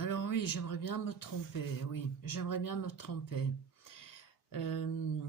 Alors oui, j'aimerais bien me tromper, oui, j'aimerais bien me tromper. Euh,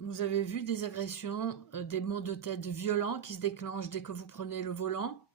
vous avez vu des agressions, des maux de tête violents qui se déclenchent dès que vous prenez le volant,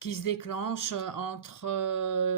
qui se déclenchent entre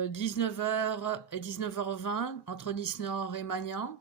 19h et 19h20, entre Nice-Nord et Magnan,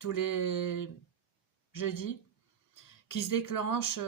tous les jeudis, qui se déclenchent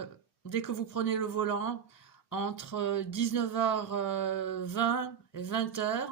dès que vous prenez le volant, entre 19h20 et 20h,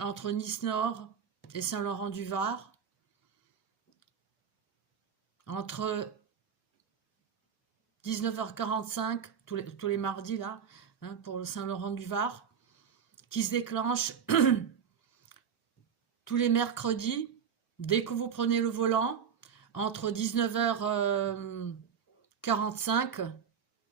entre Nice-Nord et Saint-Laurent-du-Var, entre 19h45, tous les mardis là, hein, pour le Saint-Laurent-du-Var, qui se déclenche tous les mercredis, dès que vous prenez le volant, entre 19h45,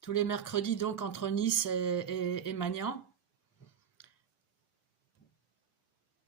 tous les mercredis donc entre Nice et Magnan.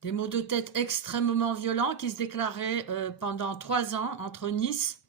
Des maux de tête extrêmement violents qui se déclaraient pendant 3 ans entre Nice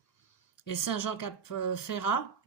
et Saint-Jean-Cap-Ferrat,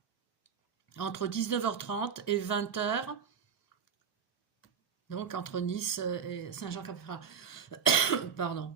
entre 19h30 et 20h, donc entre Nice et Saint-Jean-Cap-Ferrat. Pardon.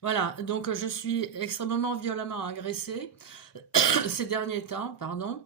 Voilà, donc je suis extrêmement violemment agressée ces derniers temps, pardon.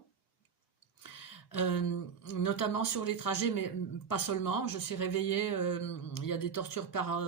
Notamment sur les trajets, mais pas seulement. Je suis réveillée, il y a des tortures par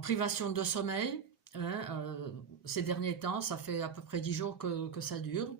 privation de sommeil. Hein, ces derniers temps, ça fait à peu près 10 jours que ça dure.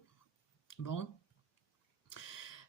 Bon.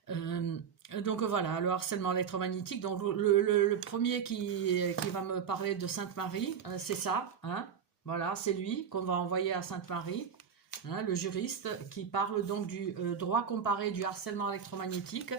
Euh, donc voilà, le harcèlement électromagnétique. Donc le premier qui va me parler de Sainte-Marie, c'est ça. Hein, voilà, c'est lui qu'on va envoyer à Sainte-Marie. Hein, le juriste qui parle donc du droit comparé du harcèlement électromagnétique.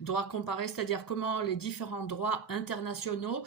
Droit comparé, c'est-à-dire comment les différents droits internationaux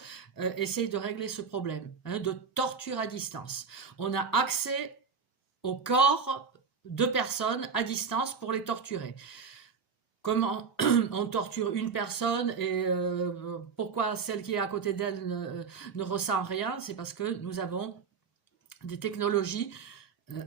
essayent de régler ce problème, hein, de torture à distance. On a accès au corps de personnes à distance pour les torturer. Comment on torture une personne et pourquoi celle qui est à côté d'elle ne ressent rien? C'est parce que nous avons des technologies euh,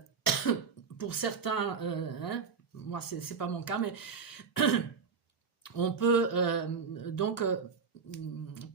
pour certains, hein, moi c'est pas mon cas, mais on peut donc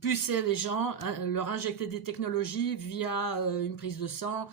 pucer les gens, hein, leur injecter des technologies via une prise de sang,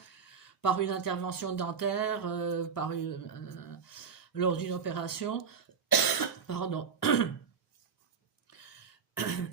par une intervention dentaire, lors d'une opération, pardon,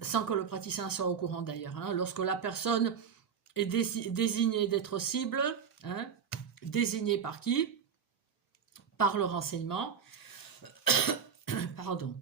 sans que le praticien soit au courant d'ailleurs. Hein, lorsque la personne est désignée d'être cible, hein, désignée par qui? Par le renseignement. Pardon.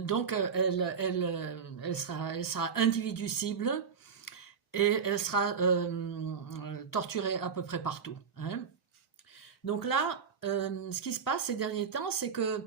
Donc, elle sera individu cible et elle sera torturée à peu près partout. Hein. Donc là, ce qui se passe ces derniers temps, c'est que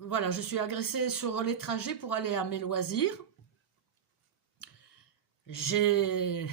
voilà, je suis agressée sur les trajets pour aller à mes loisirs. Je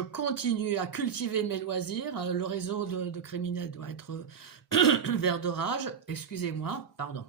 continue à cultiver mes loisirs. Le réseau de criminels doit être vert de rage, excusez-moi, pardon,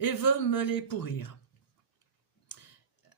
et veut me les pourrir.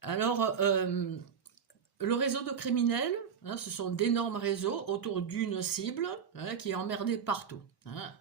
Alors, le réseau de criminels, hein, ce sont d'énormes réseaux autour d'une cible, hein, qui est emmerdée partout. Hein.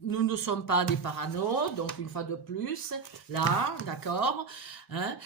Nous ne sommes pas des parano, donc une fois de plus, là, d'accord. Hein,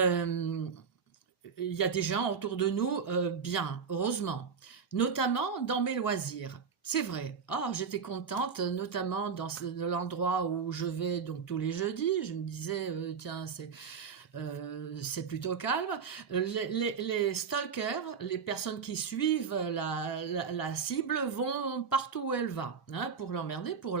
il y a des gens autour de nous bien, heureusement, notamment dans mes loisirs. C'est vrai. Ah, j'étais contente, notamment dans l'endroit où je vais donc tous les jeudis. Je me disais, tiens, c'est plutôt calme. Les stalkers, les personnes qui suivent la cible, vont partout où elle va, hein, pour l'emmerder, pour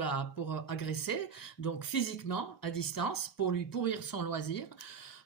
agresser, donc physiquement, à distance, pour lui pourrir son loisir.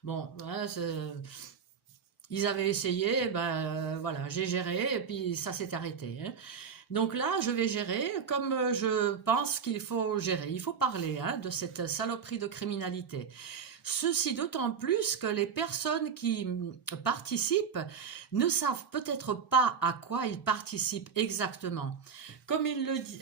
Bon, hein, ils avaient essayé, ben voilà, j'ai géré et puis ça s'est arrêté. Hein. Donc là, je vais gérer comme je pense qu'il faut gérer. Il faut parler, hein, de cette saloperie de criminalité. Ceci d'autant plus que les personnes qui participent ne savent peut-être pas à quoi ils participent exactement. Comme elle dit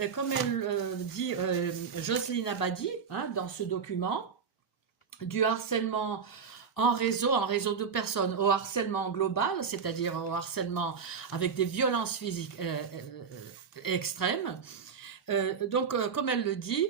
Jocelyne Abadi, hein, dans ce document, du harcèlement en réseau de personnes, au harcèlement global, c'est-à-dire au harcèlement avec des violences physiques extrêmes. Comme elle le dit,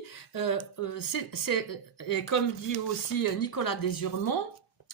et comme dit aussi Nicolas Desurmont,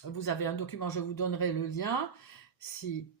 vous avez un document, je vous donnerai le lien, si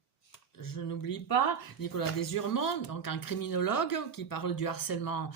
je n'oublie pas, Nicolas Desurmont, donc un criminologue qui parle du harcèlement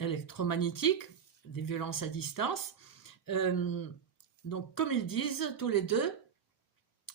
électromagnétique, des violences à distance. Donc, comme ils disent tous les deux,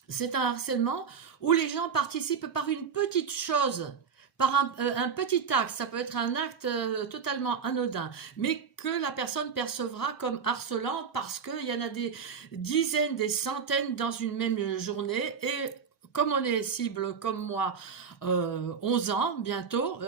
c'est un harcèlement où les gens participent par une petite chose, par un petit acte. Ça peut être un acte totalement anodin, mais que la personne percevra comme harcelant parce qu'il y en a des dizaines, des centaines dans une même journée. Et comme on est cible, comme moi, 11 ans bientôt,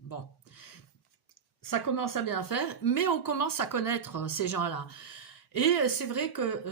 bon, ça commence à bien faire, mais on commence à connaître ces gens-là. Et c'est vrai que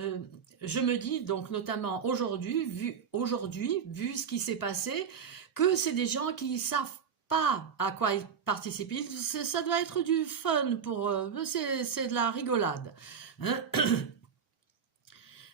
je me dis, donc notamment aujourd'hui, vu ce qui s'est passé, que c'est des gens qui savent pas à quoi ils participent. Ça doit être du fun pour eux, c'est de la rigolade. Hein.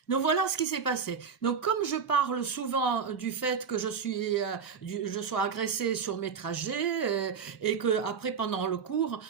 Donc voilà ce qui s'est passé. Donc comme je parle souvent du fait que je sois agressée sur mes trajets et que après pendant le cours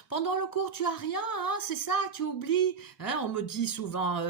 tu as rien, hein, c'est ça, tu oublies. Hein, on me dit souvent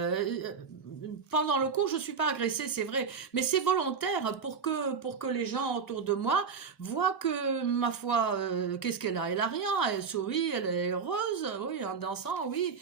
pendant le cours je suis pas agressée, c'est vrai, mais c'est volontaire pour que les gens autour de moi voient que ma foi, qu'est-ce qu'elle a? Elle a rien, elle sourit, elle est heureuse, oui, en dansant, oui,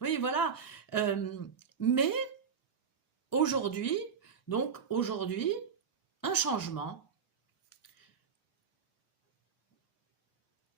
oui, voilà. Euh, mais aujourd'hui, un changement.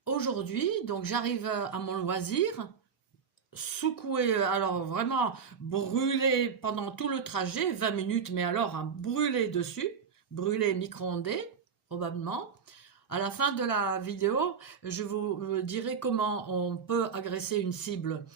Aujourd'hui, donc j'arrive à mon loisir, secoué, alors vraiment brûlé pendant tout le trajet, 20 minutes, mais alors brûlé dessus, brûlé micro-ondé, probablement. À la fin de la vidéo, je vous dirai comment on peut agresser une cible.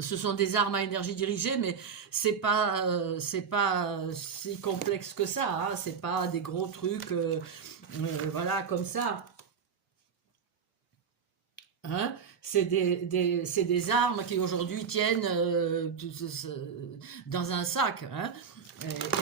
Ce sont des armes à énergie dirigée, mais c'est pas si complexe que ça. Hein, c'est pas des gros trucs, voilà, comme ça. Hein, c'est des armes qui aujourd'hui tiennent dans un sac, hein,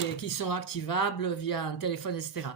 et qui sont activables via un téléphone, etc.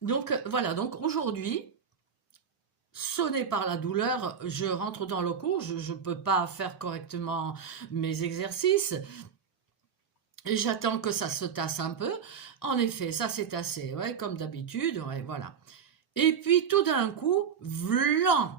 Donc voilà. Donc aujourd'hui, sonné par la douleur, je rentre dans le cours, je ne peux pas faire correctement mes exercices, et j'attends que ça se tasse un peu. En effet, ça s'est tassé, ouais, comme d'habitude, ouais, voilà. Et puis tout d'un coup, vlan,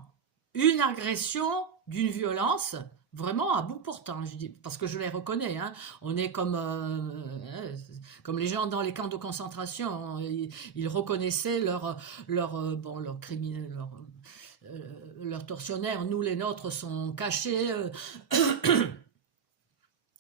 une agression d'une violence vraiment à bout portant, je dis, parce que je les reconnais, hein. On est comme les gens dans les camps de concentration, ils reconnaissaient leur criminel, leurs tortionnaires. Nous, les nôtres, sont cachés.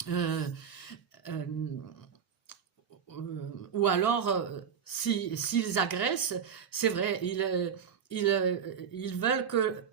Euh, euh, ou alors, s'ils agressent, c'est vrai, ils veulent que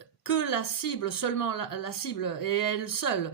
la cible, seulement la cible, et elle seule,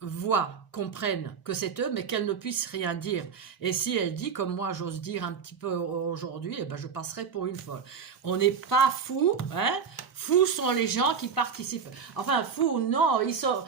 voit, comprenne que c'est eux, mais qu'elle ne puisse rien dire. Et si elle dit, comme moi j'ose dire un petit peu aujourd'hui, eh ben je passerai pour une folle. On n'est pas fous, hein. Fous sont les gens qui participent. Enfin, fous, non, ils sont...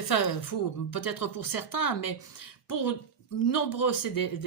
Enfin, fous, peut-être pour certains, mais pour nombreux, c'est des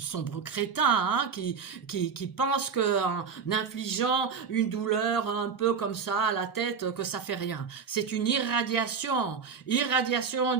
sombres crétins, hein, qui pensent qu'en infligeant une douleur un peu comme ça à la tête, que ça fait rien. C'est une irradiation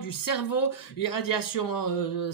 du cerveau, irradiation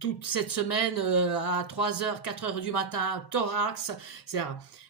toute cette semaine à 3h, 4h du matin, thorax, etc.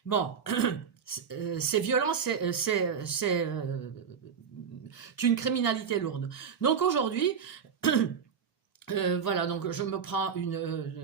Bon, c'est violent, c'est une criminalité lourde. Donc aujourd'hui, voilà, donc je me prends une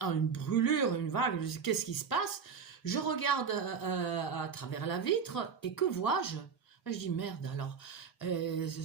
brûlure, une vague, qu'est-ce qui se passe? Je regarde à travers la vitre et que vois-je? Je dis merde alors,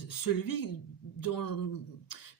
celui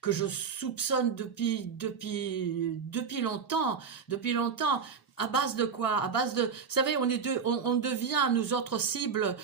que je soupçonne depuis longtemps, à base de quoi? À base de, vous savez, on devient nous autres cibles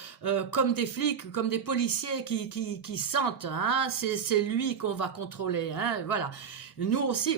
comme des flics, comme des policiers qui sentent. Hein, c'est lui qu'on va contrôler. Hein, voilà. Nous aussi,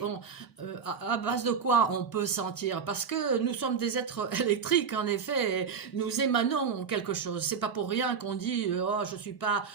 à base de quoi on peut sentir? Parce que nous sommes des êtres électriques, en effet, et nous émanons quelque chose. C'est pas pour rien qu'on dit oh, je suis pas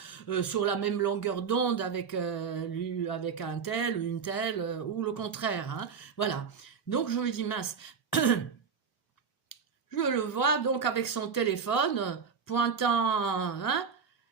sur la même longueur d'onde avec un tel ou une telle, ou le contraire. Hein, voilà. Donc je me dis mince. Je le vois donc avec son téléphone, pointant, hein,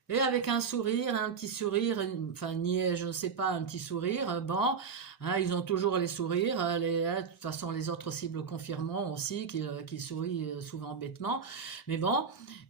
et avec un sourire, un petit sourire, enfin, niais, je ne sais pas, un petit sourire, bon, hein, ils ont toujours les sourires, hein, de toute façon, les autres cibles confirmeront aussi qu'ils sourient souvent bêtement, mais bon,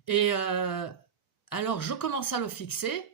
et alors je commence à le fixer,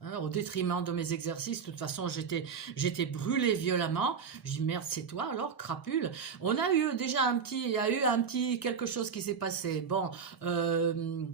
hein, au détriment de mes exercices. De toute façon, j'étais brûlée violemment. Je dis merde, c'est toi alors, crapule. On a eu déjà il y a eu un petit quelque chose qui s'est passé. Bon, euh,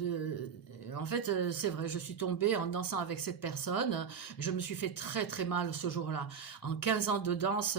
euh, en fait, c'est vrai, je suis tombée en dansant avec cette personne. Je me suis fait très très mal ce jour-là. En 15 ans de danse,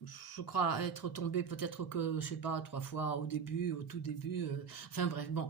je crois être tombée peut-être que, je sais pas, 3 fois au début, au tout début. Enfin bref, bon.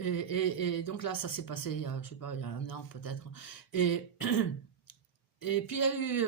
Et donc là, ça s'est passé il y a, je sais pas, il y a un an peut-être. Et, et puis il y a eu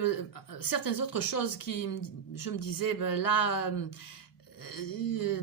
certaines autres choses je me disais, ben là,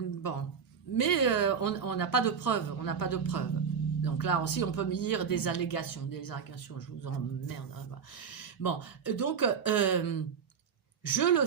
bon, mais on n'a pas de preuves, on n'a pas de preuves. Donc là aussi, on peut me dire des allégations, je vous emmerde. Hein, bah. Bon, donc je le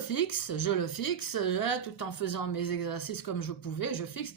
fixe, tout en faisant mes exercices comme je pouvais, je fixe.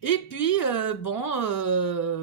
Et puis, bon,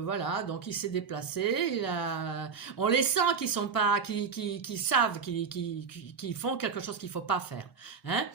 voilà, donc il s'est déplacé. On les sent qu'ils sont pas, qui savent, qui font quelque chose qu'il faut pas faire. Hein.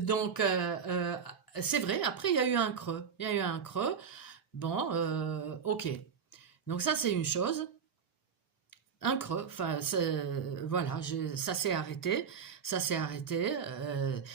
Donc, c'est vrai. Après, il y a eu un creux. Il y a eu un creux. Bon, ok. Donc ça, c'est une chose. Un creux, enfin, voilà, ça s'est arrêté, ça s'est arrêté.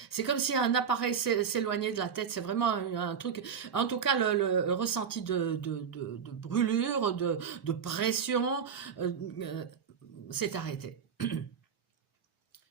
C'est comme si un appareil s'éloignait de la tête, c'est vraiment un truc, en tout cas le ressenti de brûlure, de pression, euh, euh, s'est arrêté.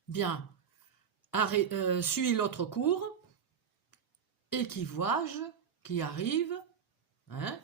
Bien, suis l'autre cours, et qui vois-je, qui arrive, hein,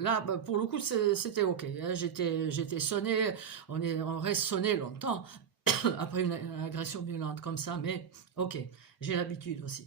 là, bah, pour le coup, c'était ok. Hein, j'étais sonné, on reste sonné longtemps après une agression violente comme ça, mais ok, j'ai l'habitude aussi.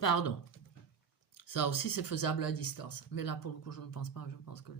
Pardon. Ça aussi, c'est faisable à distance. Mais là, pour le coup, je ne pense pas. Je pense que.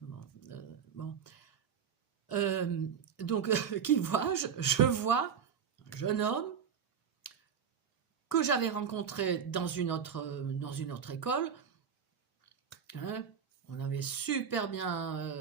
Bon. Bon. Euh, donc, qui vois-je? Je vois un jeune homme que j'avais rencontré dans une autre école. Hein, on avait super bien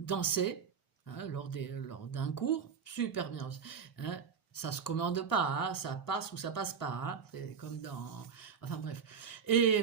dansé, hein, lors d'un cours, super bien. Hein, ça se commande pas, hein, ça passe ou ça passe pas. Hein, c'est comme dans. Enfin bref. Et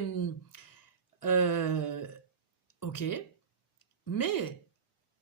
euh, ok, mais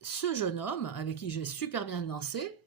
ce jeune homme avec qui j'ai super bien dansé,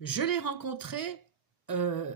je l'ai rencontré. euh,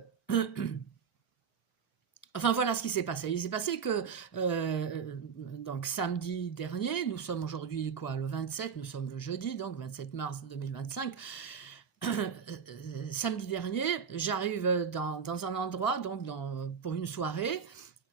Enfin voilà ce qui s'est passé. Il s'est passé que donc samedi dernier, nous sommes aujourd'hui quoi, le 27, nous sommes le jeudi, donc 27 mars 2025. Samedi dernier, j'arrive dans un endroit donc pour une soirée.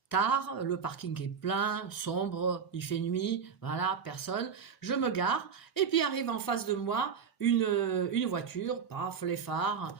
Tard, le parking est plein, sombre, il fait nuit, voilà, personne. Je me gare et puis arrive en face de moi une voiture, paf, les phares.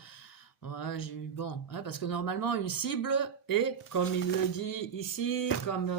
Ouais, j'ai eu bon, hein, parce que normalement une cible est, comme il le dit ici, comme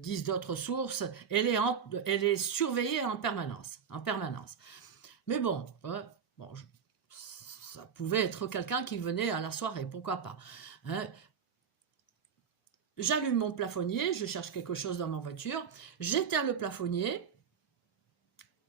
disent d'autres sources, elle est surveillée en permanence, en permanence. Mais bon, ouais, bon, ça pouvait être quelqu'un qui venait à la soirée, pourquoi pas. Hein. J'allume mon plafonnier, je cherche quelque chose dans ma voiture, j'éteins le plafonnier,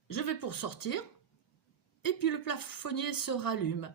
je vais pour sortir, et puis le plafonnier se rallume.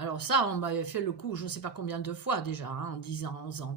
Alors ça, on m'avait fait le coup, je ne sais pas combien de fois déjà, hein, en 10 ans, 11 ans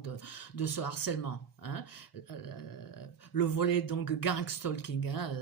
de ce harcèlement. Hein. Le volet donc gang stalking, hein,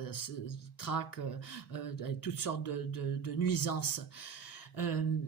traque, toutes sortes de nuisances, de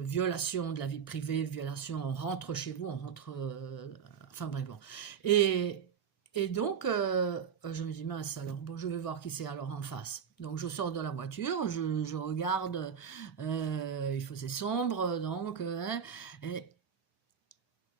violations de la vie privée, violation, on rentre chez vous, on rentre... enfin bref, bon. Et donc, je me dis, mince, alors, bon, je vais voir qui c'est alors en face. Donc, je sors de la voiture, je regarde, il faisait sombre, donc, hein,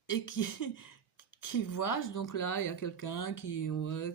et qui vois-je, donc là, il y a quelqu'un ouais,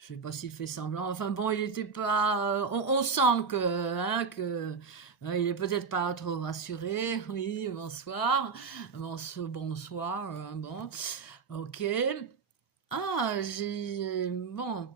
je sais pas s'il fait semblant, enfin bon, il était pas, on sent que il est peut-être pas trop rassuré, oui, bonsoir, bonsoir, bon, ok, ah, bon,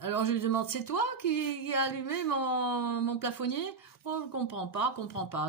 Alors je lui demande, c'est toi qui a allumé mon plafonnier? Oh, je comprends pas.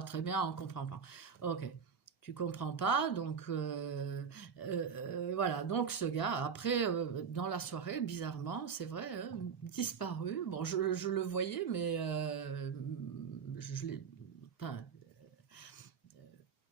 Très bien, on comprend pas. Ok, tu comprends pas, donc voilà. Donc ce gars, après, dans la soirée, bizarrement, c'est vrai, hein, disparu. Bon, je le voyais, mais je l'ai. Enfin,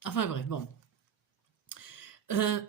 enfin bref, bon. Euh,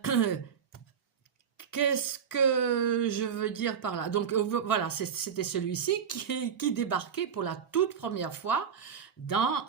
Qu'est-ce que je veux dire par là? Donc voilà, c'était celui-ci qui débarquait pour la toute première fois dans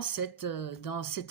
cet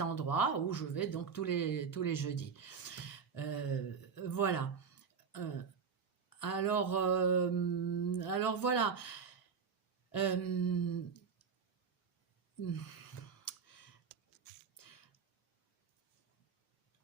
endroit où je vais donc tous les jeudis. Euh, voilà. Euh, alors voilà. Euh,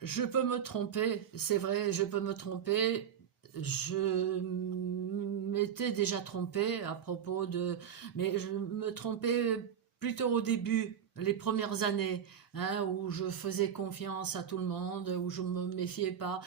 je peux me tromper, c'est vrai, je peux me tromper. Je m'étais déjà trompée à propos de... Mais je me trompais plutôt au début, les premières années, hein, où je faisais confiance à tout le monde, où je ne me méfiais pas.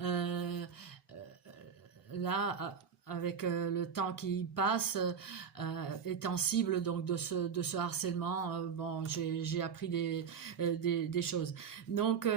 Euh, Là, avec le temps qui passe, étant cible donc de ce harcèlement, bon, j'ai appris des choses. Donc,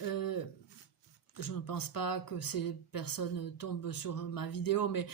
je ne pense pas que ces personnes tombent sur ma vidéo, mais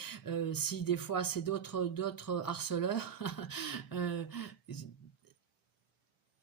si des fois c'est d'autres harceleurs, euh,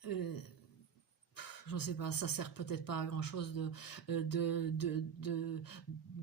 euh, je ne sais pas, ça sert peut-être pas à grand chose de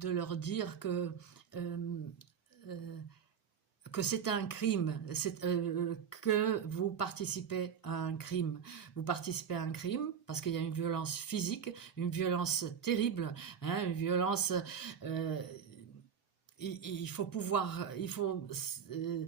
leur dire euh, euh, que c'est un crime, que vous participez à un crime. Vous participez à un crime parce qu'il y a une violence physique, une violence terrible, hein, une violence... euh, il faut pouvoir... Euh,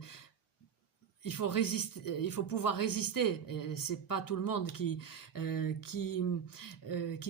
il faut résister, il faut pouvoir résister. Et c'est pas tout le monde qui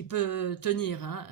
peut tenir. Hein.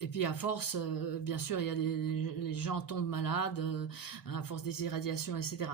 Et puis à force, bien sûr, les gens tombent malades à force des irradiations, etc.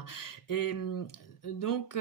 Et donc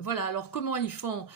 voilà. Alors comment ils font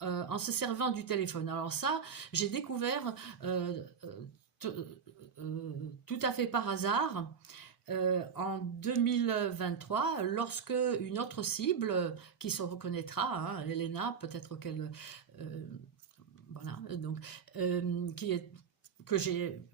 en se servant du téléphone. Alors ça, j'ai découvert t- tout à fait par hasard en 2023, lorsque une autre cible qui se reconnaîtra, hein, Elena, peut-être qu'elle, euh, voilà, donc qui est que j'ai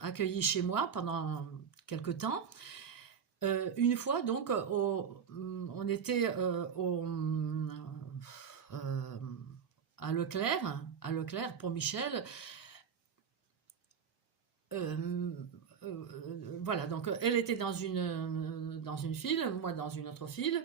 accueilli chez moi pendant quelque temps. Une fois, donc, on était euh, à Leclerc pour Michel. Euh, voilà, donc elle était dans une file, moi dans une autre file.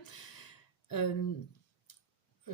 Euh,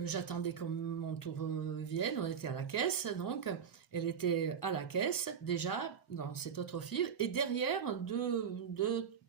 J'attendais que mon tour vienne, on était à la caisse, donc elle était à la caisse déjà dans cette autre file, et derrière deux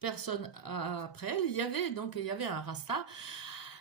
personnes après elle, il y avait un rasta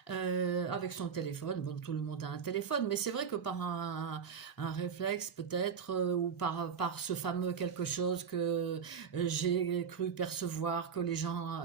avec son téléphone. Bon, tout le monde a un téléphone, mais c'est vrai que par un réflexe peut-être, ou par ce fameux quelque chose que j'ai cru percevoir que les gens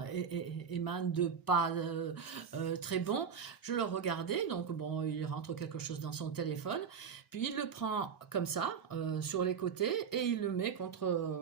émanent de pas très bon, je le regardais, donc bon, il rentre quelque chose dans son téléphone, puis il le prend comme ça, sur les côtés, et il le met contre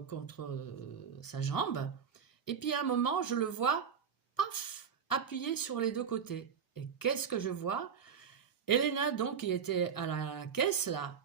sa jambe, et puis à un moment, je le vois, paf, appuyé sur les deux côtés. Et qu'est-ce que je vois? Elena, donc, qui était à la caisse, là,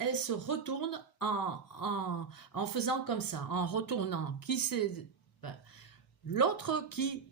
elle se retourne en faisant comme ça, en retournant. Ben, l'autre qui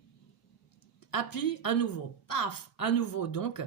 appuie à nouveau, paf, à nouveau. Donc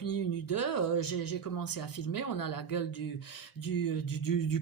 ni une ni deux, j'ai commencé à filmer. On a la gueule du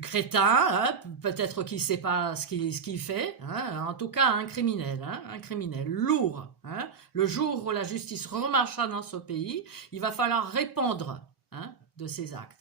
crétin, hein, peut-être qu'il ne sait pas ce qu'il fait. Hein, en tout cas, un criminel, hein, un criminel lourd. Hein. Le jour où la justice remarchera dans ce pays, il va falloir répondre, hein, de ses actes.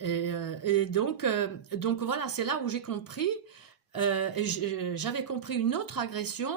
Et donc voilà, c'est là où j'ai compris. J'avais compris une autre agression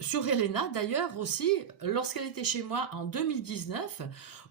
sur Elena, d'ailleurs aussi, lorsqu'elle était chez moi en 2019,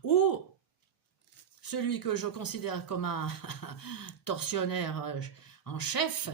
où celui que je considère comme un tortionnaire en chef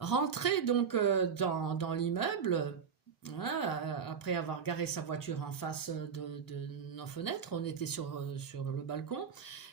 rentrait donc dans l'immeuble Après avoir garé sa voiture en face de nos fenêtres, on était sur le balcon,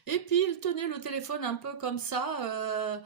et puis il tenait le téléphone un peu comme ça,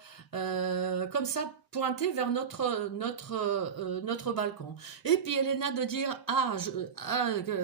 pointé vers notre balcon. Et puis Elena de dire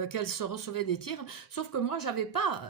qu'elle se recevait des tirs, sauf que moi j'avais pas,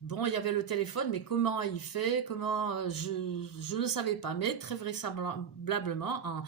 bon, il y avait le téléphone, mais comment il fait, je ne savais pas, mais très vraisemblablement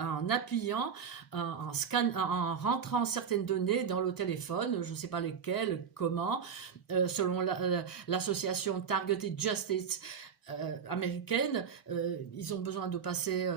en appuyant, en rentrant certaines données dans le téléphone, je ne sais pas lesquelles, comment, selon l'association Targeted Justice américaine, ils ont besoin de passer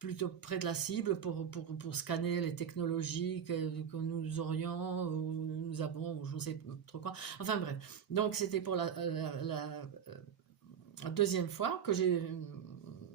plutôt près de la cible pour scanner les technologies que nous aurions, ou nous avons, ou je ne sais pas trop quoi. Enfin bref, donc c'était pour la deuxième fois que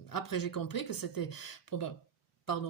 après j'ai compris que c'était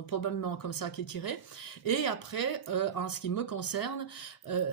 probablement comme ça qu'il tirait. Et après, en ce qui me concerne, euh,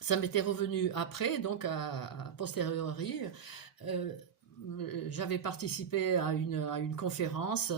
ça m'était revenu après, donc à posteriori. euh, J'avais participé à une conférence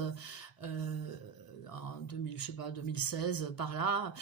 en 2000, je sais pas, 2016 par là,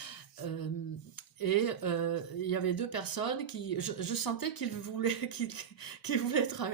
euh, et il y avait deux personnes je sentais qu'ils voulaient, qu'ils voulaient être,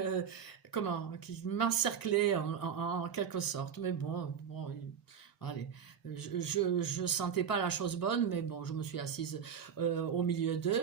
qu'ils m'encerclaient en quelque sorte. Mais bon, allez, je sentais pas la chose bonne, mais bon, je me suis assise au milieu d'eux.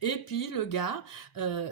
Et puis le gars,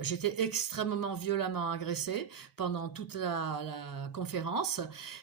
j'étais extrêmement violemment agressée pendant toute la conférence,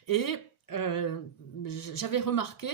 et euh, j'avais remarqué,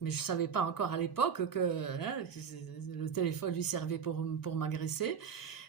mais je ne savais pas encore à l'époque que le téléphone lui servait pour m'agresser.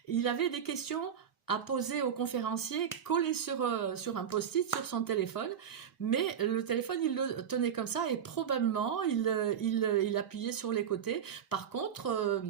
Il avait des questions à poser au conférencier collées sur un post-it sur son téléphone, mais le téléphone il le tenait comme ça, et probablement il appuyait sur les côtés. Par contre,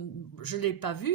je ne l'ai pas vu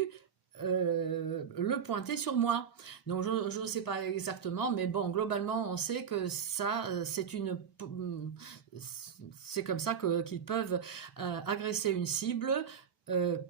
le pointer sur moi. Donc je ne sais pas exactement, mais bon, globalement on sait que ça c'est comme ça qu'ils peuvent agresser une cible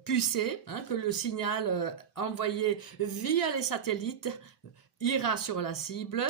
pucée, hein, que le signal envoyé via les satellites ira sur la cible.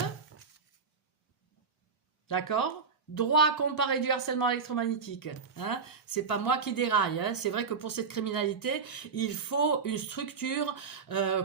D'accord? Droit comparé du harcèlement électromagnétique. Hein? C'est pas moi qui déraille. Hein? C'est vrai que pour cette criminalité, il faut une structure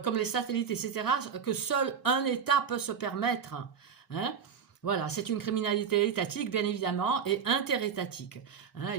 comme les satellites, etc., que seul un État peut se permettre. Hein? Voilà, c'est une criminalité étatique, bien évidemment, et interétatique. Hein?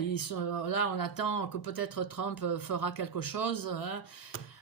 Là, on attend que peut-être Trump fera quelque chose. Hein?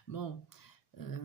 Bon. Euh,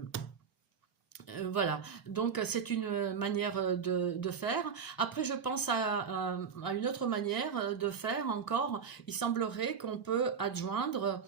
voilà, donc c'est une manière de faire. Après, je pense à une autre manière de faire encore. Il semblerait qu'on peut adjoindre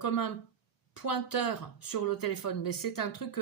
comme un pointeur sur le téléphone, mais c'est un truc,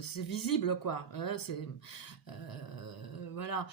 c'est visible quoi. Hein, voilà.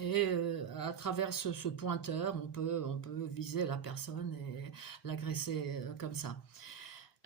Et à travers ce pointeur, on peut viser la personne et l'agresser comme ça.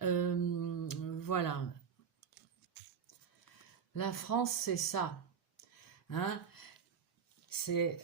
Voilà. La France, c'est ça. Hein? C'est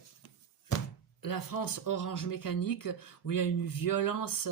la France orange mécanique, où il y a une violence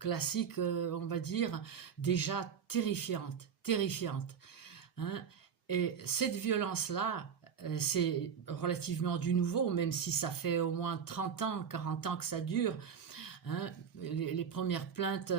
classique, on va dire, déjà terrifiante. Terrifiante. Hein? Et cette violence-là, c'est relativement du nouveau, même si ça fait au moins 30 ans, 40 ans que ça dure. Hein? Les premières plaintes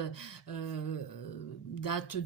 datent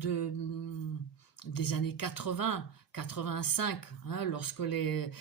des années 80, 85, hein, lorsque les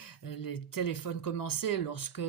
téléphones commençaient, lorsque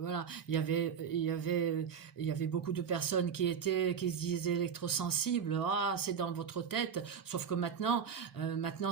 voilà, il y avait beaucoup de personnes qui se disaient électrosensibles. Ah, c'est dans votre tête. Sauf que maintenant,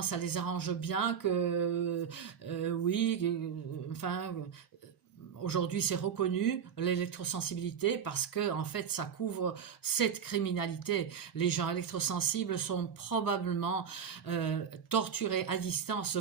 ça les arrange bien que, oui, enfin, aujourd'hui, c'est reconnu l'électrosensibilité parce que en fait, ça couvre cette criminalité. Les gens électrosensibles sont probablement torturés à distance,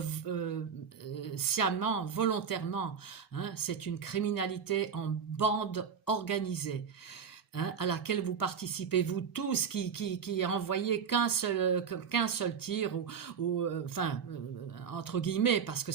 sciemment, volontairement. Hein. C'est une criminalité en bande organisée. Hein, à laquelle vous participez, vous tous qui envoyez qu'un seul tir, enfin, entre guillemets, parce que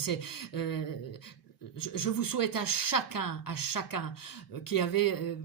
euh, je vous souhaite à chacun qui avait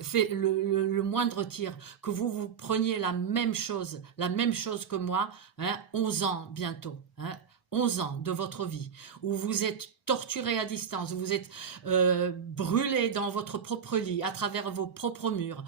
fait le moindre tir, que vous preniez la même chose que moi, hein, 11 ans bientôt. Hein, 11 ans de votre vie, où vous êtes torturé à distance, où vous êtes brûlé dans votre propre lit, à travers vos propres murs,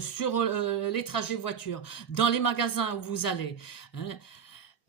sur les trajets voiture, dans les magasins où vous allez, hein,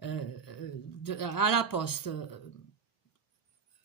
à la poste,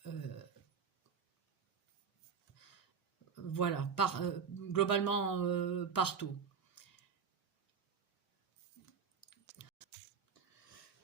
euh, voilà, globalement partout.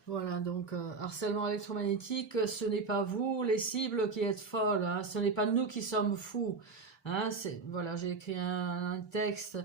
Voilà, donc harcèlement électromagnétique, ce n'est pas vous, les cibles, qui êtes folles, hein, ce n'est pas nous qui sommes fous. Hein, voilà, j'ai écrit un texte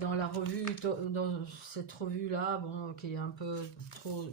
dans la revue, dans cette revue-là, bon, qui est un peu trop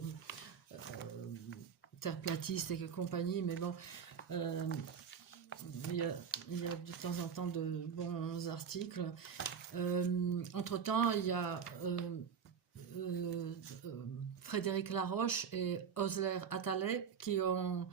terreplatiste et compagnie, mais bon, euh, il y a, il y a de temps en temps de bons articles. Entre-temps, il y a euh, Frédéric Laroche et Osler Attalay qui ont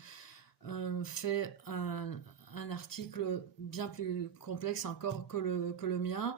fait un article bien plus complexe encore que le mien,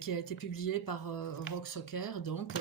qui a été publié par Rock Soccer, donc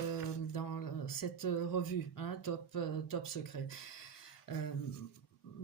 dans cette revue, hein, Top Secret.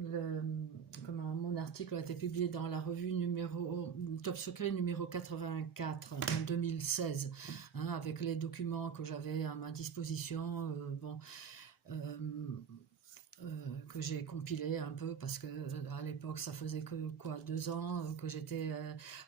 Euh, mon article a été publié dans la revue Top Secret numéro 84 en 2016, hein, avec les documents que j'avais à ma disposition, euh, que j'ai compilé un peu parce que à l'époque ça faisait que quoi 2 ans que j'étais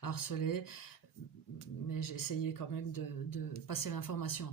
harcelée, mais j'ai essayé quand même de passer l'information.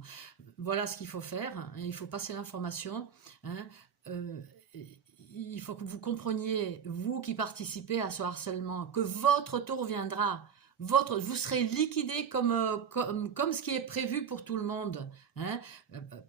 Voilà ce qu'il faut faire, hein, il faut passer l'information, hein, euh, il faut que vous compreniez, vous qui participez à ce harcèlement, que votre tour viendra. Vous serez liquidé comme ce qui est prévu pour tout le monde, hein,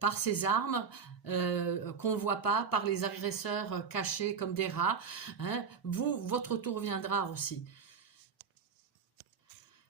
par ces armes qu'on ne voit pas, par les agresseurs cachés comme des rats. Hein, votre tour viendra aussi.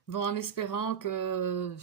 Bon, en espérant que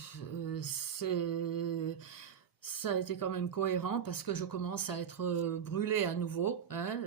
ça a été quand même cohérent parce que je commence à être brûlée à nouveau, hein,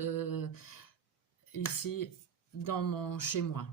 ici dans mon chez moi.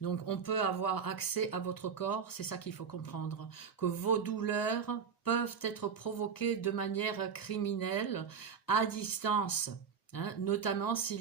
Donc on peut avoir accès à votre corps, c'est ça qu'il faut comprendre, que vos douleurs peuvent être provoquées de manière criminelle à distance. Hein, notamment si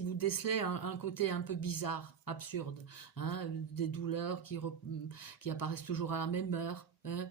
vous décelez un côté un peu bizarre, absurde, hein, des douleurs qui apparaissent toujours à la même heure, hein,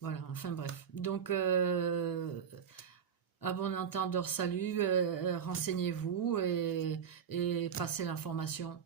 voilà, enfin bref. Donc à bon entendeur, salut, renseignez-vous et passez l'information.